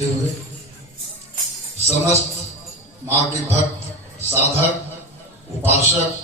करते हुए समस्त मां के भक्त, साधक, उपासक,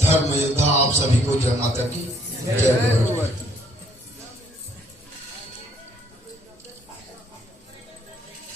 धर्म योद्धा आप सभी को जय माता की जय।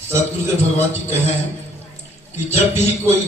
सतगुरुदेव भगवान जी कहे हैं कि जब भी कोई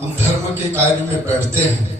हम धर्म के कार्य में बैठते हैं,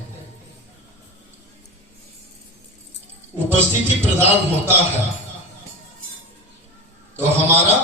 उपस्थिति प्रदान होता है, तो हमारा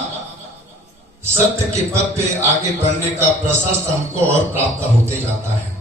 सत्य के पथ पे आगे बढ़ने का प्रशस्त हमको और प्राप्त होते जाता है।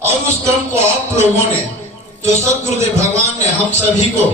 और उस क्रम को आप लोगों ने, जो सतगुरुदेव भगवान ने हम सभी को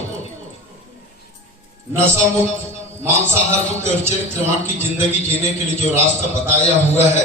नशा मुक्त, मांसाहार मुक्त और चरित्रवान की जिंदगी जीने के लिए जो रास्ता बताया हुआ है,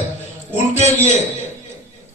उनके लिए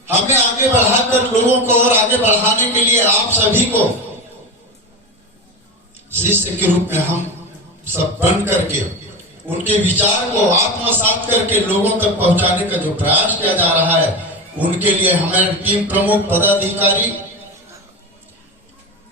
हमें आगे बढ़ाकर लोगों को और आगे बढ़ाने के लिए आप सभी को शिष्य के रूप में हम सब बन करके उनके विचार को आत्मसात करके लोगों तक पहुंचाने का जो प्रयास किया जा रहा है, उनके लिए हमारे टीम प्रमुख पदाधिकारी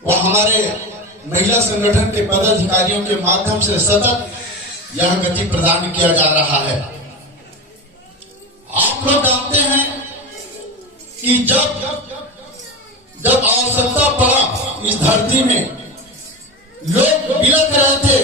व हमारे महिला संगठन के पदाधिकारियों के माध्यम से सतत यह गति प्रदान किया जा रहा है। आप लोग जानते हैं कि जब आवश्यकता पड़ा इस धरती में लोग बिलख रहे थे,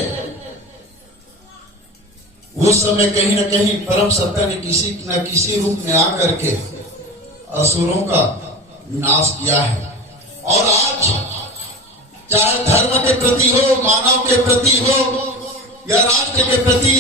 उस समय कहीं न कहीं परम सत्ता ने किसी न किसी रूप में आकर के असुरों का विनाश किया है। और आज चाहे धर्म के प्रति हो, मानव के प्रति हो या राष्ट्र के प्रति,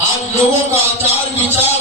आज लोगों का आचार विचार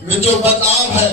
में जो बदलाव है,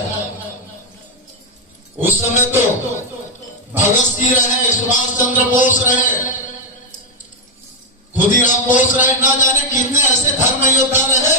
उस समय तो भगत सिंह रहे, सुभाष चंद्र बोस रहे, खुदीराम बोस रहे, ना जाने कितने ऐसे धर्म योद्धा रहे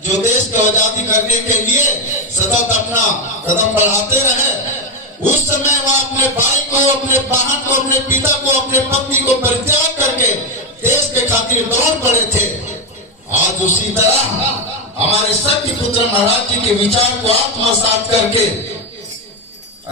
जो देश को आजादी करने के लिए सतत अपना कदम बढ़ाते रहे। उस समय वह अपने भाई को, अपने बहन को, अपने पिता को, अपने पत्नी को परित्याग करके देश के खातिर दौड़ पड़े थे। आज उसी तरह हमारे शक्ति पुत्र महाराज जी के विचार को आत्मसात करके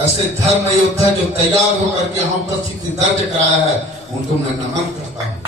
ऐसे धर्म योद्धा जो तैयार होकर के हम उपस्थिति दर्ज कराया है, उनको मैं नमन करता हूँ।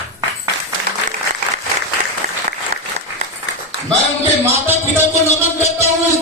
मैं उनके माता पिता को नमन करता हूँ,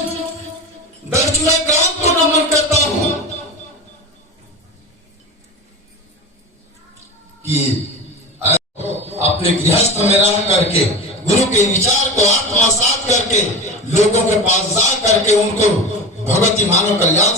दर्शुला ग्राम को नमन करता हूँ कि अपने गृहस्थ में रह करके गुरु के विचार को आत्मसात करके लोगों के पास जा करके उनको भगवती मानव कल्याण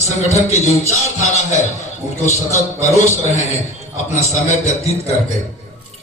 संगठन के जो विचारधारा है, उनको सतत परोस रहे हैं अपना समय व्यतीत करके।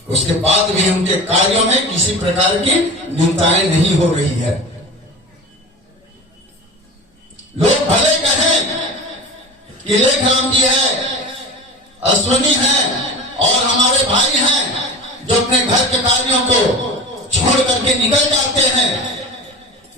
उसके बाद भी उनके कार्यों में किसी प्रकार की न्यूनताएं नहीं हो रही है। लोग भले कहें कि लेखराम जी है, अश्वनी है और हमारे भाई हैं जो अपने घर के कार्यों को छोड़ करके निकल जाते हैं,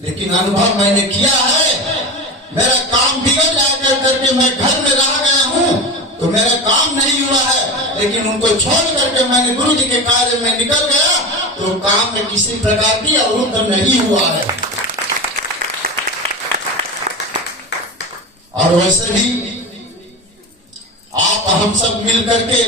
लेकिन अनुभव मैंने किया है, मेरा काम बिगड़ जाकर करके मैं घर में रह गया हूं तो मेरा काम नहीं हुआ है, लेकिन उनको छोड़ करके मैंने गुरु जी के कार्य में निकल गया तो काम में किसी प्रकार की अवरुद्ध नहीं हुआ है। और वैसे भी आप हम सब मिल करके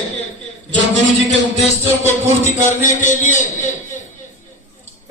जो गुरु जी के उद्देश्यों को पूर्ति करने के लिए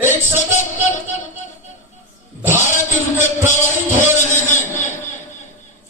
एक सतत धारा के रूप में प्रवाहित हो रहे हैं।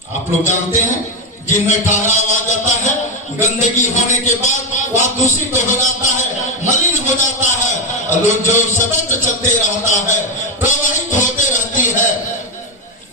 आप लोग जानते हैं, जिनमें ठहराव आ जाता है, गंदगी होने के बाद वह दूषित हो जाता है, मलिन हो जाता है, और लोग जो सतत चलते रहता है, प्रवाहित होते रहती है,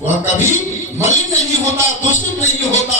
वह कभी मलिन नहीं होता, दूषित नहीं होता।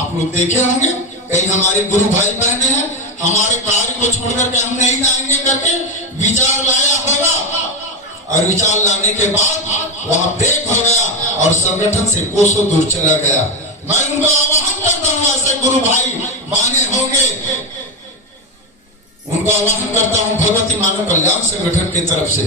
आप लोग देखे होंगे, कहीं हमारे गुरु भाई बहने हैं, हमारे कार्य को छोड़ करके हम नहीं जाएंगे करके विचार लाया होगा, और विचार लाने के बाद वह ब्रेक हो गया और संगठन से कोसों दूर चला गया। मैं उनको आह्वान करता हूँ, ऐसे गुरु भाई माने होंगे, उनको आह्वान करता हूँ भगवती मानव कल्याण संगठन की तरफ से।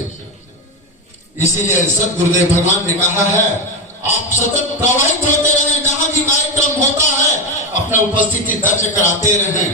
इसीलिए सतगुरुदेव भगवान ने कहा है, आप सतत प्रवाहित होते रहें, जहां भी कार्यक्रम होता है अपना उपस्थिति दर्ज कराते रहें।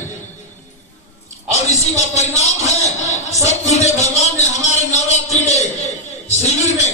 और इसी का परिणाम है, सतगुरुदेव भगवान ने हमारे नवरात्रि के शिविर में,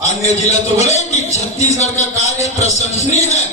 अन्य जिला तो बोले कि छत्तीसगढ़ का कार्य प्रशंसनीय है।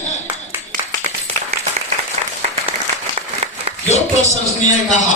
क्यों प्रशंसनीय कहा?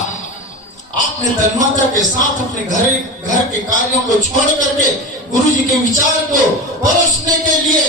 आप अपने तन्माता के साथ अपने घर के कार्यों को छोड़ करके गुरु जी के विचार को परोसने के लिए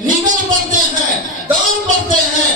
निकल पड़ते हैं, दौड़ पड़ते हैं।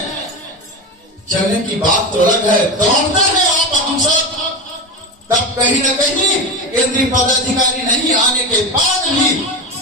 चलने की बात तो अलग है, दौड़ते हैं आप हम सब, तब कहीं न कहीं केंद्रीय पदाधिकारी नहीं आने के बाद भी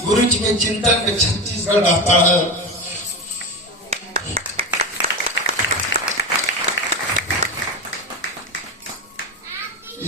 गुरु जी के चिंतन में छत्तीसगढ़ आता है।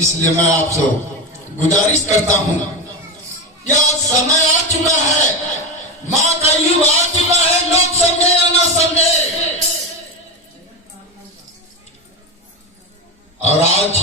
इसलिए मैं आपसे गुजारिश करता हूं कि आज समय आ चुका है, मां का युग आ चुका है, लोग समझे या ना समझे। और आज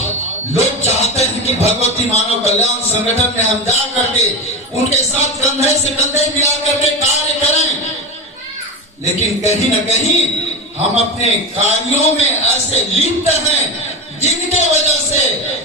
लोग चाहते हैं कि भगवती मानव कल्याण संगठन में हम जा करके उनके साथ कंधे से कंधे मिला करके कार्य करें, लेकिन कहीं न कहीं हम अपने कार्यों में ऐसे लिप्त हैं जिनके वजह से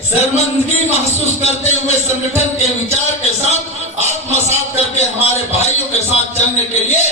शर्मिंदगी महसूस करते हुए संगठन के विचार के साथ आत्मसात करके हमारे भाइयों के साथ चलने के लिए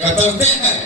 कतरते हैं।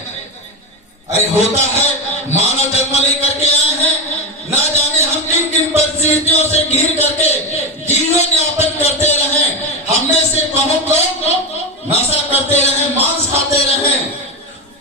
अरे होता है, मानव जन्म लेकर के आए हैं, ना जाने हम किन किन परिस्थितियों से घिर करके जीवन यापन करते रहे। हमें से बहुत लोग नशा करते रहे, मांस खाते रहे,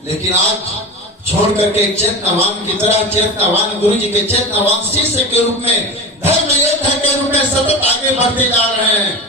लेकिन आज छोड़ करके चेतनावान की तरह चेतनावान गुरु जी के चेतनावान शिष्य के रूप में, धर्म योद्धा के रूप में सतत आगे बढ़ते जा रहे हैं।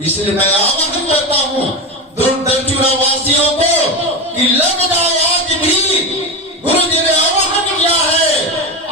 इसलिए मैं आह्वान करता हूँ दूरदर्चुरा वासियों को कि लग जाओ। आज भी गुरु जी ने आह्वान किया है,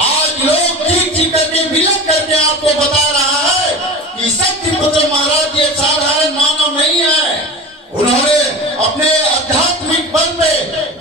आज लोग चीख चीख करके विलक करके आपको बता रहा है कि शक्तिपुत्र महाराज जी साधारण मानव नहीं है। उन्होंने अपने आध्यात्मिक बल पे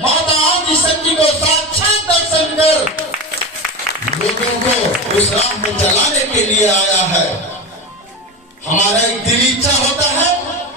माता आदि शक्ति को साक्षात दर्शन कर लोगों को उस राह में चलाने के लिए आया है। हमारा एक दिली इच्छा होता है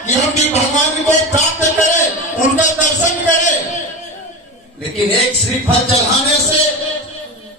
कि हम भी भगवान को प्राप्त करें, उनका दर्शन करें, लेकिन एक श्रीफल चढ़ाने से,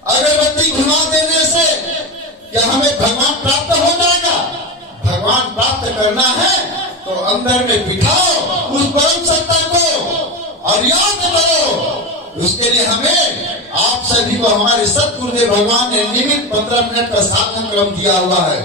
अगरबत्ती घुमा देने से क्या हमें भगवान प्राप्त हो जाएगा? भगवान प्राप्त करना है तो अंदर में बिठाओ उस परम सत्ता को और याद करो। उसके लिए हमें आप सभी को हमारे सतगुरुदेव भगवान ने नियमित 15 मिनट का साधन क्रम दिया हुआ है।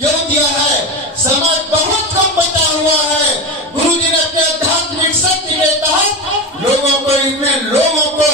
क्यों दिया है? समय बहुत कम बचा हुआ है। गुरु जी ने अपने आध्यात्मिक शक्ति के तहत लोगों को, इतने लोगों को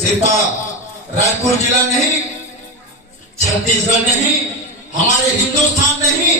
सिर्फ रायपुर जिला नहीं, छत्तीसगढ़ नहीं, हमारे हिंदुस्तान नहीं,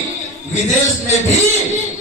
विदेश में भी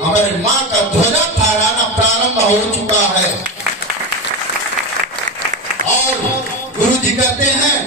हमारे मां का ध्वजा फहराना प्रारंभ हो चुका है। और गुरु जी कहते हैं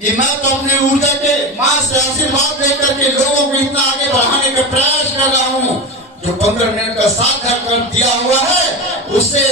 कि मैं तो अपने ऊर्जा के मां से आशीर्वाद लेकर के लोगों को इतना आगे बढ़ाने का प्रयास कर रहा हूं। जो 15 मिनट का साधन कर दिया हुआ है उससे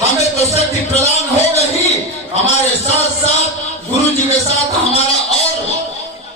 हमें तो शक्ति प्रदान होगा ही, हमारे साथ साथ गुरु जी के साथ हमारा और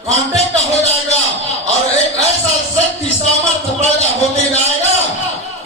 कांटेक्ट हो जाएगा और एक ऐसा शक्ति सामर्थ्य पैदा होते जाएगा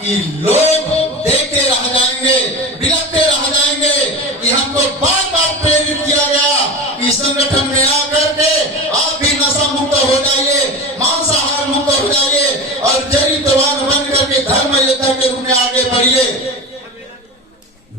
कि लोग देखते रह जाएंगे, बिलकते रह जाएंगे कि हमको बार बार प्रेरित किया गया कि संगठन में आकर के आप भी नशा मुक्त हो जाइए, मांसाहार मुक्त हो जाइए और चरित्रवान बन करके धर्म योद्धा के रूप में आगे बढ़िए।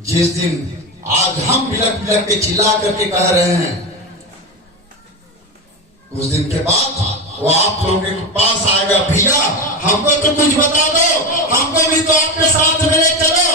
जिस दिन आज हम बिलक बिलक के चिल्ला करके कह रहे हैं, उस दिन के बाद वो आप लोगों के पास आएगा, भैया हमको तो कुछ बता दो, हमको भी तो आपके साथ में चलो।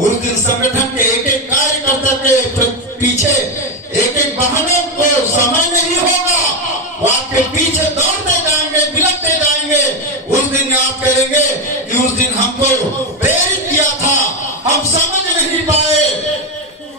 उस दिन संगठन के एक एक कार्यकर्ता के पीछे एक एक बहाने को समय नहीं होगा, वो आपके पीछे दौड़ते जाएंगे, बिलकते जाएंगे। उस दिन आप कहेंगे कि उस दिन हमको प्रेरित किया था, हम समझ नहीं पाए।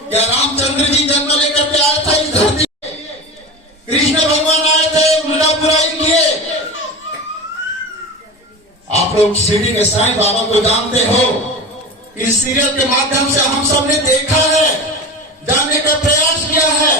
क्या रामचंद्र जी जन्म लेकर के आए थे इस धरती, कृष्ण भगवान आए थे, उनका बुराई किए। आप लोग शिरडी के साईं बाबा को जानते हो, इस सीरियल के माध्यम से हम सब ने देखा है, जानने का प्रयास किया है।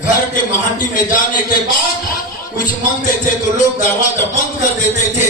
घर के महाटी में जाने के बाद कुछ मांगते थे तो लोग दरवाजा बंद कर देते थे,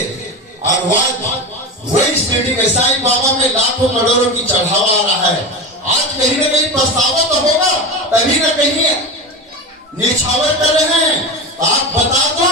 और वही शिरडी के साईं बाबा में लाखों करोड़ों की चढ़ावा आ रहा है। आज कहीं न कहीं पछतावा तो होगा, तभी न कहीं निछावर कर रहे हैं। आप बता दो,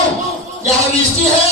यह ऋषि है,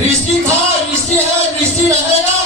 ऋषि था, ऋषि है, ऋषि रहेगा।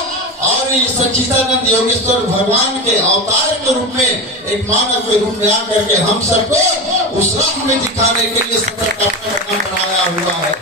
और ये सच्चिदानंद योगेश्वर भगवान के अवतार के रूप में, एक मानव के रूप में आकर के हम सबको उस राह में दिखाने के लिए सतत अपना बनाया हुआ है।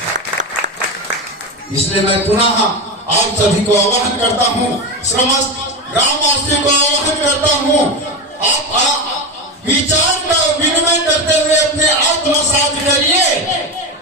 इसलिए मैं पुनः आप सभी को आह्वान करता हूँ, समस्त ग्रामवासियों को आह्वान करता हूँ, आप विचार का विनिमय करते हुए अपने आत्मसात करिए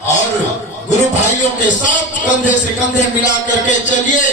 और गुरु भाइयों के साथ कंधे से कंधे मिला करके चलिए।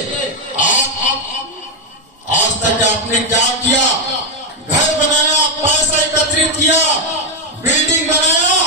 आप आज तक आपने क्या किया? घर बनाया, पैसा एकत्रित किया, बिल्डिंग बनाया,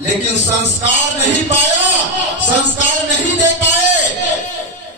लेकिन संस्कार नहीं पाया, संस्कार नहीं दे पाए।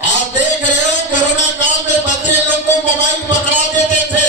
आप देख रहे हो कोरोना काल में बच्चे लोग को मोबाइल पकड़ा देते थे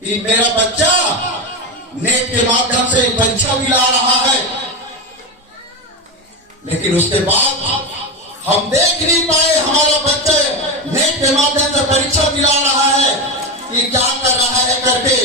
कि मेरा बच्चा नेट के माध्यम से परीक्षा दिला रहा है, लेकिन उसके बाद हम देख नहीं पाए हमारा बच्चा नेट के माध्यम से परीक्षा दिला रहा है कि क्या कर रहा है करके।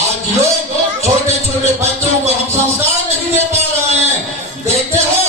आज लोग छोटे छोटे बच्चों को हम संस्कार नहीं दे पा रहे हैं। देखते हो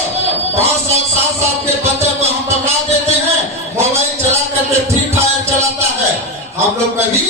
5 साल 7 साल के बच्चे को हम पकड़ा देते हैं, मोबाइल चला करके फ्री फायर चलाता है। हम लोग कभी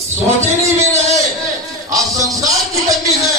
सोचे नहीं भी रहे। आज संस्कार की कमी है।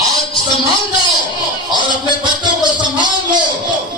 आज संभाल जाओ और अपने बच्चों को संभाल लो,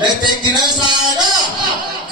नहीं तो एक दिन ऐसा आएगा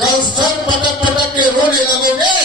कल सर पटक पटक के रोने लगोगे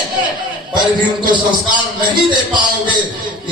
पर भी उनको संस्कार नहीं दे पाओगे।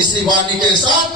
इसी वाणी के साथ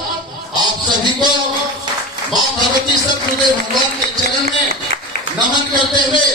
आप सभी को मां भगवती सतगुरुदेव भगवान के चरण में नमन करते हुए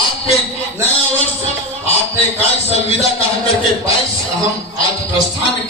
आपके नया वर्ष आपने 21 अलविदा कहा करके 22 हम आज प्रस्थान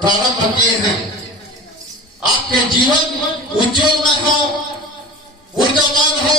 प्रारंभ किए हैं। आपके जीवन उज्जवलमय हो, ऊर्जावान हो,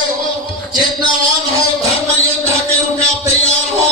चेतनावान हो, धर्म योद्धा के रूप में आप तैयार हो।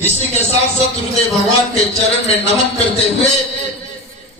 इसी के साथ सतगुरुदेव भगवान के चरण में नमन करते हुए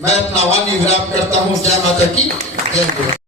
मैं अपना वाणी विराम करता हूँ। जय माता की जय गुरु।